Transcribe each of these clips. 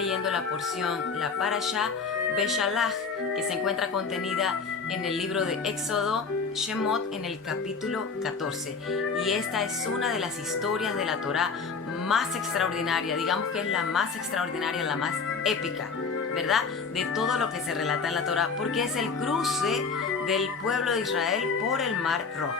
leyendo la porción, la Parashá Beshalach, que se encuentra contenida en el libro de Éxodo, Shemot, en el capítulo 14. Y esta es una de las historias de la Torá más extraordinaria, digamos que es la más extraordinaria, la más épica, ¿verdad? De todo lo que se relata en la Torá, porque es el cruce del pueblo de Israel por el Mar Rojo.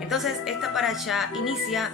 Entonces, esta parashá inicia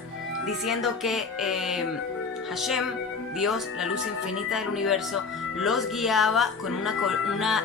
diciendo que Hashem, Dios, la luz infinita del universo, los guiaba con una columna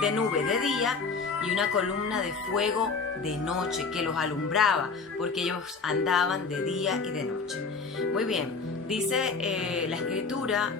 de nube de día y una columna de fuego de noche que los alumbraba, porque ellos andaban de día y de noche. Muy bien, dice la escritura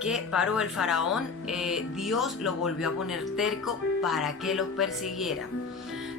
que paró el faraón, Dios lo volvió a poner terco para que los persiguiera.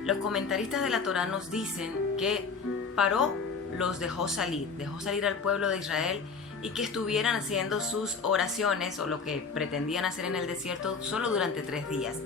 Los comentaristas de la Torá nos dicen que paró los dejó salir al pueblo de Israel y que estuvieran haciendo sus oraciones o lo que pretendían hacer en el desierto solo durante 3 días,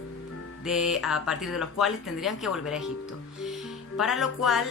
a partir de los cuales tendrían que volver a Egipto. Para lo cual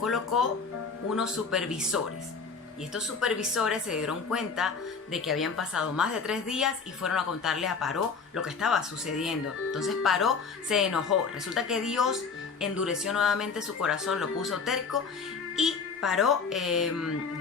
colocó unos supervisores. Y estos supervisores se dieron cuenta de que habían pasado más de 3 días y fueron a contarle a Paró lo que estaba sucediendo. Entonces Paró se enojó. Resulta que Dios endureció nuevamente su corazón, lo puso terco y Paró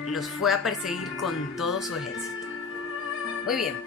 los fue a perseguir con todo su ejército. Muy bien.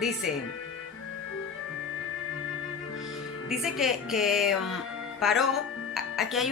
Dice que Paró, aquí hay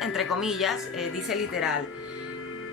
entre comillas, dice literal,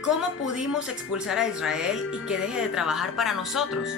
¿cómo pudimos expulsar a Israel y que deje de trabajar para nosotros?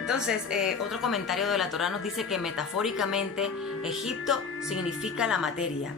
Entonces, otro comentario de la Torá nos dice que metafóricamente Egipto significa la materia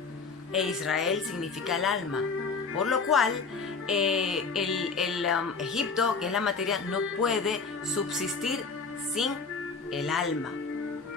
e Israel significa el alma, por lo cual Egipto, que es la materia, no puede subsistir sin el alma,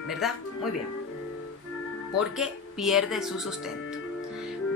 ¿verdad? Muy bien, porque pierde su sustento.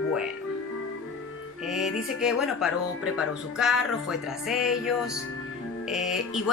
Bueno, dice que Paró preparó su carro, fue tras ellos y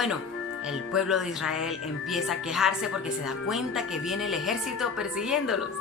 el pueblo de Israel empieza a quejarse porque se da cuenta que viene el ejército persiguiéndolos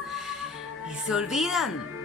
y se olvidan.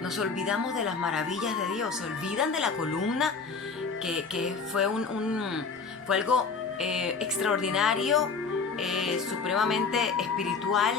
Nos olvidamos de las maravillas de Dios, se olvidan de la columna que fue fue algo extraordinario, supremamente espiritual,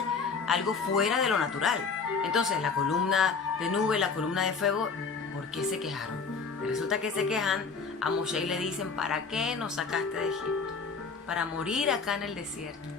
algo fuera de lo natural. Entonces la columna de nube, la columna de fuego, ¿por qué se quejaron? Y resulta que se quejan a Moshe y le dicen, ¿para qué nos sacaste de Egipto? Para morir acá en el desierto.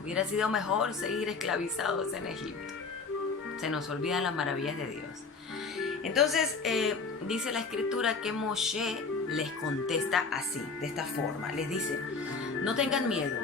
Hubiera sido mejor seguir esclavizados en Egipto. Se nos olvidan las maravillas de Dios. Entonces dice la escritura que Moshe les contesta así, de esta forma. Les dice, no tengan miedo,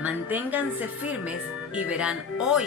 manténganse firmes y verán hoy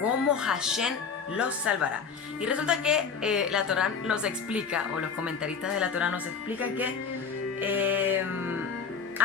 cómo Hashem los salvará. Y resulta que la Torá nos explica, o los comentaristas de la Torá nos explican que...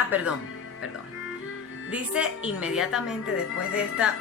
perdón. Dice inmediatamente después de esta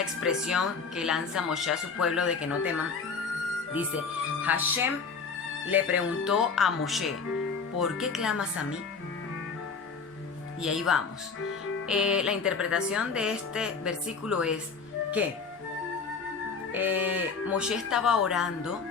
expresión que lanza Moshe a su pueblo de que no teman, dice, Hashem le preguntó a Moshe, ¿por qué clamas a mí? Y ahí vamos. La interpretación de este versículo es que Moshe estaba orando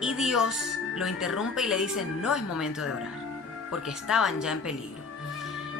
y Dios lo interrumpe y le dice, no es momento de orar, porque estaban ya en peligro.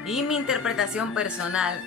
Y mi interpretación personal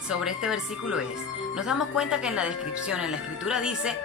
sobre este versículo es, nos damos cuenta que en la descripción, en la escritura dice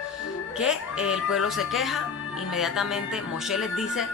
que el pueblo se queja, inmediatamente Moshe les dice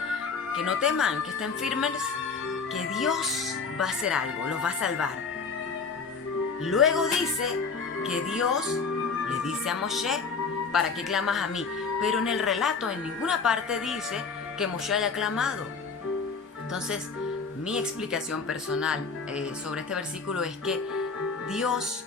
que no teman, que estén firmes, que Dios va a hacer algo, los va a salvar. Luego dice que Dios le dice a Moshe, ¿para qué clamas a mí? Pero en el relato en ninguna parte dice que Moshe haya clamado. Entonces, mi explicación personal sobre este versículo es que Dios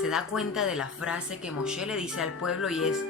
se da cuenta de la frase que Moshe le dice al pueblo y es,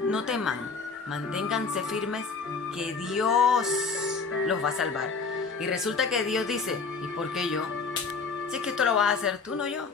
no teman, manténganse firmes, que Dios los va a salvar. Y resulta que Dios dice, ¿y por qué yo? Si es que esto lo vas a hacer tú, no yo.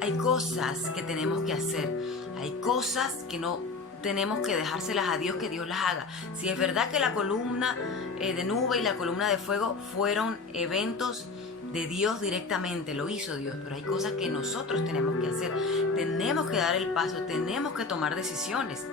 Hay cosas que tenemos que hacer, hay cosas que no tenemos que dejárselas a Dios, que Dios las haga. Si es verdad que la columna de nube y la columna de fuego fueron eventos de Dios directamente, lo hizo Dios, pero hay cosas que nosotros tenemos que hacer. Tenemos que dar el paso, tenemos que tomar decisiones.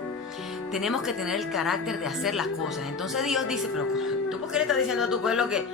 Tenemos que tener el carácter de hacer las cosas. Entonces Dios dice, pero ¿tú por qué le estás diciendo a tu pueblo que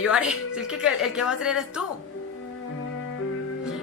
yo haré? Si el que va a hacer eres tú.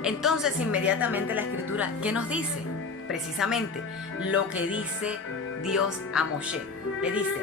Entonces inmediatamente la Escritura, ¿qué nos dice? Precisamente lo que dice Dios a Moshe. Le dice,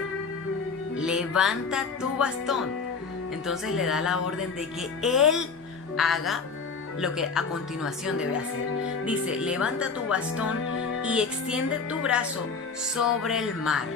levanta tu bastón. Entonces le da la orden de que él haga lo que a continuación debe hacer. Dice, levanta tu bastón y extiende tu brazo sobre el mar.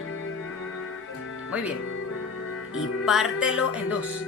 Muy bien. Y pártelo en dos,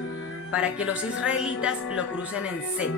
para que los israelitas lo crucen en seco.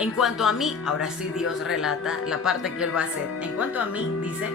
En cuanto a mí, ahora sí Dios relata la parte que él va a hacer. En cuanto a mí, dice,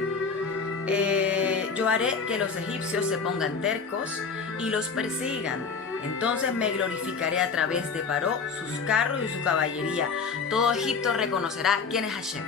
yo haré que los egipcios se pongan tercos y los persigan. Entonces me glorificaré a través de Paró, sus carros y su caballería. Todo Egipto reconocerá quién es Hashem.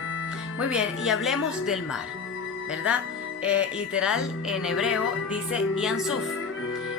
Muy bien, y hablemos del mar, ¿verdad? Literal en hebreo dice Yansuf.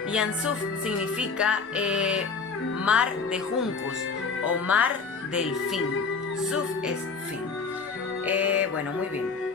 Yansuf significa mar de juncos o mar del fin. Suf es fin. Bueno, muy bien.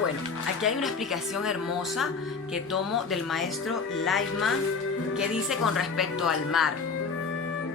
Bueno, aquí hay una explicación hermosa que tomo del maestro Lightman, que dice con respecto al mar.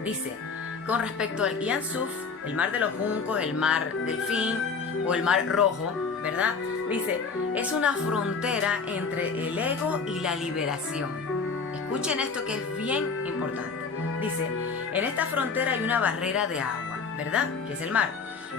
Dice, con respecto al Yansuf, el mar de los juncos, el mar del fin o el mar rojo, ¿verdad? Dice, es una frontera entre el ego y la liberación. Escuchen esto que es bien importante. Dice, en esta frontera hay una barrera de agua, ¿verdad? Que es el mar.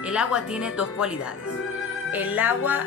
El agua tiene dos cualidades. El agua,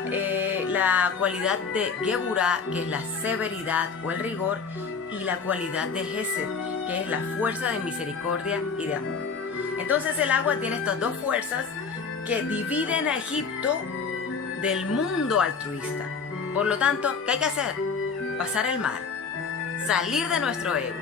la cualidad de Geburah, que es la severidad o el rigor, y la cualidad de Hesed, que es la fuerza de misericordia y de amor. Entonces el agua tiene estas dos fuerzas que dividen a Egipto del mundo altruista. Por lo tanto, ¿qué hay que hacer? Pasar el mar, salir de nuestro ego.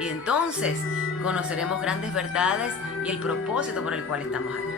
Y entonces conoceremos grandes verdades y el propósito por el cual estamos aquí.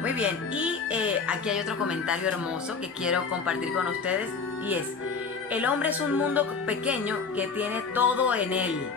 Muy bien, y aquí hay otro comentario hermoso que quiero compartir con ustedes, y es, el hombre es un mundo pequeño que tiene todo en él.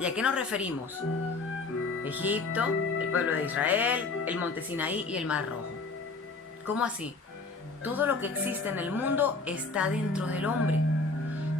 ¿Y a qué nos referimos? Egipto, el pueblo de Israel, el monte Sinaí y el mar Rojo. ¿Cómo así? Todo lo que existe en el mundo está dentro del hombre.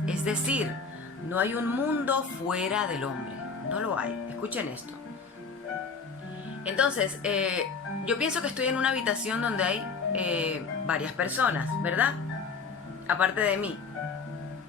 Es decir, no hay un mundo fuera del hombre. No lo hay. Escuchen esto. Entonces, yo pienso que estoy en una habitación donde hay varias personas, ¿verdad? Aparte de mí.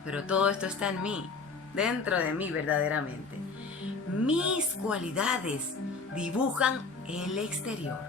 Pero todo esto está en mí, dentro de mí verdaderamente. Mis cualidades dibujan el exterior,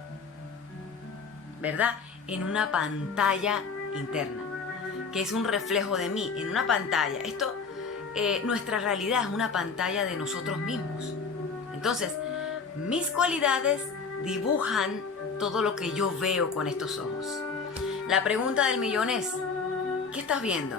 ¿verdad? En una pantalla interna, que es un reflejo de mí, en una pantalla. Esto, nuestra realidad es una pantalla de nosotros mismos. Entonces, mis cualidades dibujan todo lo que yo veo con estos ojos. La pregunta del millón es, ¿qué estás viendo?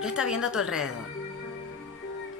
¿Qué estás viendo a tu alrededor?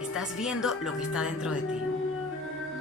¿Estás viendo lo que está dentro de ti?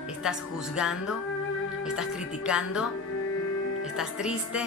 ¿Estás juzgando? ¿Estás criticando? ¿Estás triste?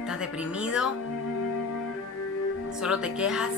¿Estás deprimido? ¿Solo te quejas?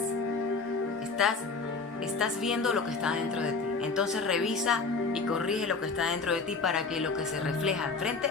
Estás viendo lo que está dentro de ti. Entonces revisa y corrige lo que está dentro de ti para que lo que se refleja enfrente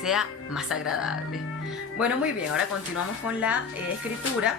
sea más agradable. Bueno, muy bien, ahora continuamos con la escritura.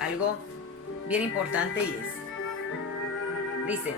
Algo bien importante y dice,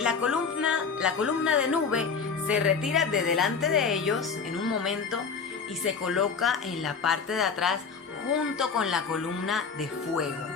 la columna de nube se retira de delante de ellos en un momento y se coloca en la parte de atrás junto con la columna de fuego.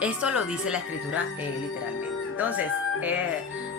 Esto lo dice la escritura literalmente. Entonces,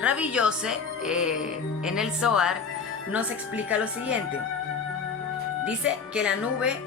Rabbi Yosef en el Zohar nos explica lo siguiente. Dice que la nube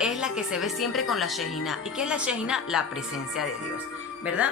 es la que se ve siempre con la Shejina. ¿Y qué es la Shejina? La presencia de Dios, ¿verdad?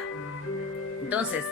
Entonces,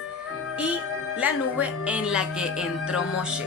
y la nube en la que entró Moshe.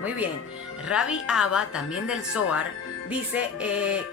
Muy bien. Rabbi Abba, también del Zohar, dice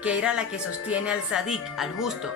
que era la que sostiene al Sadik, al justo,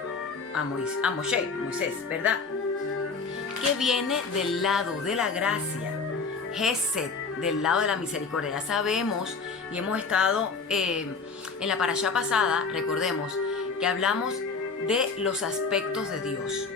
a Moisés, ¿verdad? Que viene del lado de la gracia, Hesed, del lado de la misericordia. Ya sabemos y hemos estado en la parashá pasada, recordemos, que hablamos de los aspectos de Dios.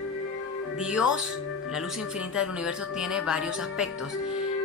Dios, la luz infinita del universo, tiene varios aspectos.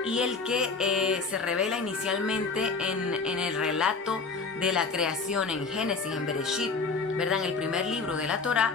Y el que se revela inicialmente en el relato de la creación en Génesis, en Bereshit, ¿verdad? En el primer libro de la Torá,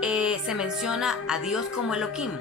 se menciona a Dios como Elohim,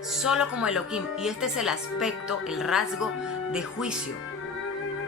solo como Elohim. Y este es el aspecto, el rasgo de juicio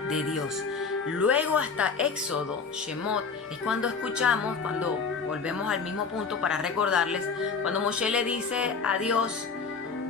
de Dios. Luego hasta Éxodo, Shemot, es cuando escuchamos, cuando volvemos al mismo punto para recordarles, cuando Moshe le dice a Dios,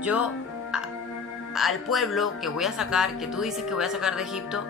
yo al pueblo que voy a sacar, que tú dices que voy a sacar de Egipto,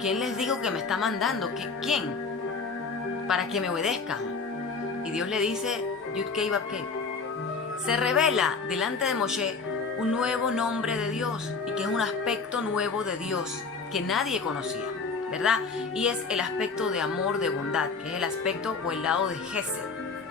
¿quién les digo que me está mandando? ¿Quién? Para que me obedezcan. Y Dios le dice, Yud-Kei Vab-Kei. Se revela delante de Moshe un nuevo nombre de Dios y que es un aspecto nuevo de Dios que nadie conocía, ¿verdad? Y es el aspecto de amor, de bondad, que es el aspecto o el lado de Gesed,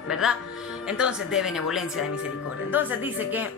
¿verdad? Entonces, de benevolencia, de misericordia. Entonces dice que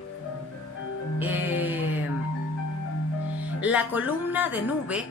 la columna de nube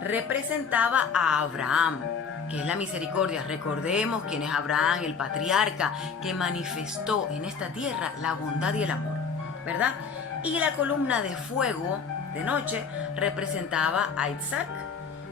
representaba a Abraham, que es la misericordia. Recordemos quién es Abraham, el patriarca que manifestó en esta tierra la bondad y el amor, ¿verdad? Y la columna de fuego de noche representaba a Isaac,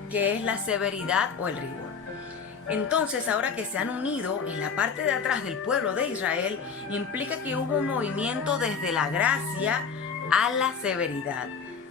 que es la severidad o el rigor. Entonces, ahora que se han unido en la parte de atrás del pueblo de Israel, implica que hubo un movimiento desde la gracia a la severidad.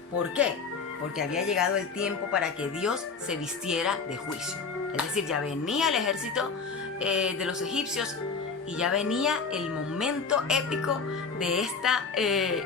¿Por qué? Porque había llegado el tiempo para que Dios se vistiera de juicio. Es decir, ya venía el ejército de los egipcios y ya venía el momento épico de esta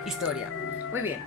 historia. Muy bien.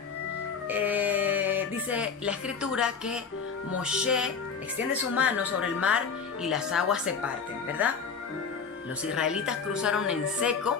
Dice la escritura que Moshe extiende su mano sobre el mar y las aguas se parten, ¿verdad? Los israelitas cruzaron en seco,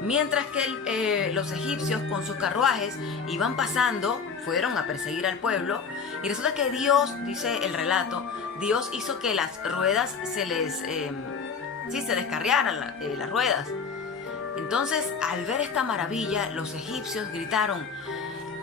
mientras que los egipcios con sus carruajes iban pasando, fueron a perseguir al pueblo, y resulta que Dios, dice el relato, Dios hizo que las ruedas se descarriaran las ruedas. Entonces, al ver esta maravilla, los egipcios gritaron,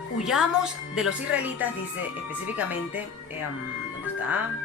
huyamos de los israelitas, dice específicamente, ¿dónde está?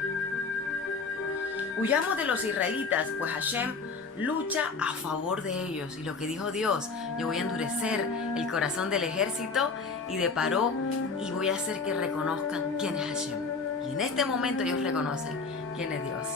Huyamos de los israelitas, pues Hashem lucha a favor de ellos. Y lo que dijo Dios, yo voy a endurecer el corazón del ejército y de Paró y voy a hacer que reconozcan quién es Hashem. Y en este momento ellos reconocen quién es Dios.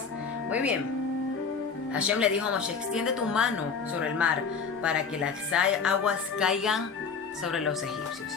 Muy bien. Hashem le dijo a Moshe, extiende tu mano sobre el mar para que las aguas caigan sobre los egipcios.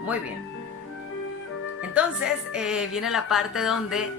Muy bien. Entonces viene la parte donde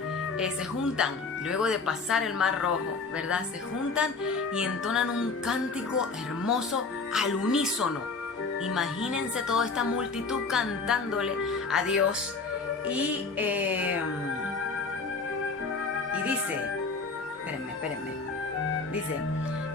se juntan, luego de pasar el Mar Rojo, ¿verdad? Se juntan y entonan un cántico hermoso al unísono. Imagínense toda esta multitud cantándole a Dios. Y dice, espérenme. Dice,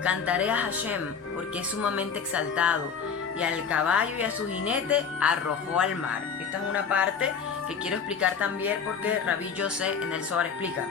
cantaré a Hashem porque es sumamente exaltado, y al caballo y a su jinete arrojó al mar. Esta es una parte que quiero explicar también porque Rabbi Yosef en el Zohar explica.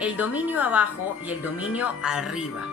El dominio abajo y el dominio arriba,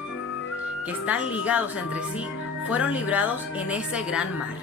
que están ligados entre sí, fueron librados en ese gran mar.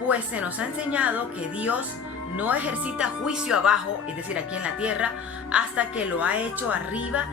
Pues se nos ha enseñado que Dios no ejercita juicio abajo, es decir, aquí en la tierra, hasta que lo ha hecho arriba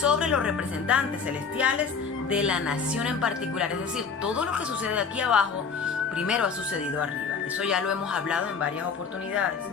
sobre los representantes celestiales de la nación en particular. Es decir, todo lo que sucede aquí abajo, primero ha sucedido arriba. Eso ya lo hemos hablado en varias oportunidades.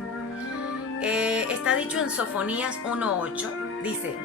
Está dicho en Sofonías 1:8, dice,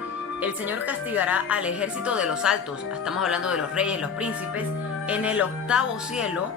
el Señor castigará al ejército de los altos, estamos hablando de los reyes, los príncipes, en el octavo cielo,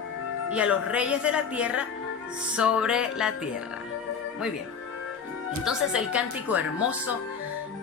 y a los reyes de la tierra sobre la tierra. Muy bien. Entonces el cántico hermoso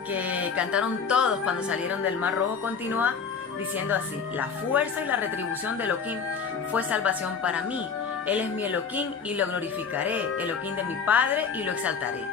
que cantaron todos cuando salieron del Mar Rojo continúa diciendo así, la fuerza y la retribución de Elohim fue salvación para mí. Él es mi Elohim y lo glorificaré, Elohim de mi Padre y lo exaltaré.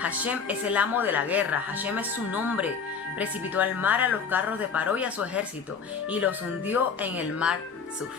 Hashem es el amo de la guerra, Hashem es su nombre. Precipitó al mar a los carros de Paró y a su ejército y los hundió en el mar Suf,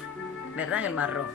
¿verdad? En el Mar Rojo.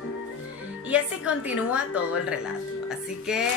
Y así continúa todo el relato. Así que,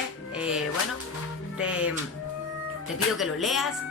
bueno, te pido que lo leas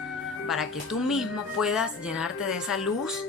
para que tú mismo puedas llenarte de esa luz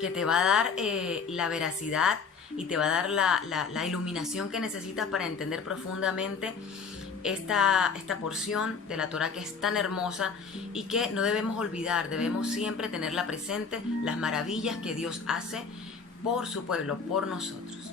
que te va a dar la veracidad y te va a dar la iluminación que necesitas para entender profundamente esta porción de la Torá que es tan hermosa y que no debemos olvidar, debemos siempre tenerla presente, las maravillas que Dios hace por su pueblo, por nosotros.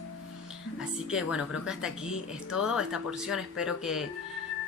Así que bueno, creo que hasta aquí es todo esta porción. Espero que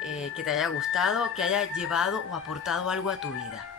te haya gustado, que haya llevado o aportado algo a tu vida.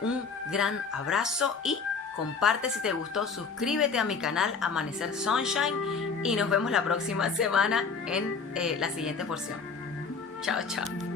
Un gran abrazo y comparte si te gustó, suscríbete a mi canal Amanecer Sunshine y nos vemos la próxima semana en la siguiente porción. Chao, chao.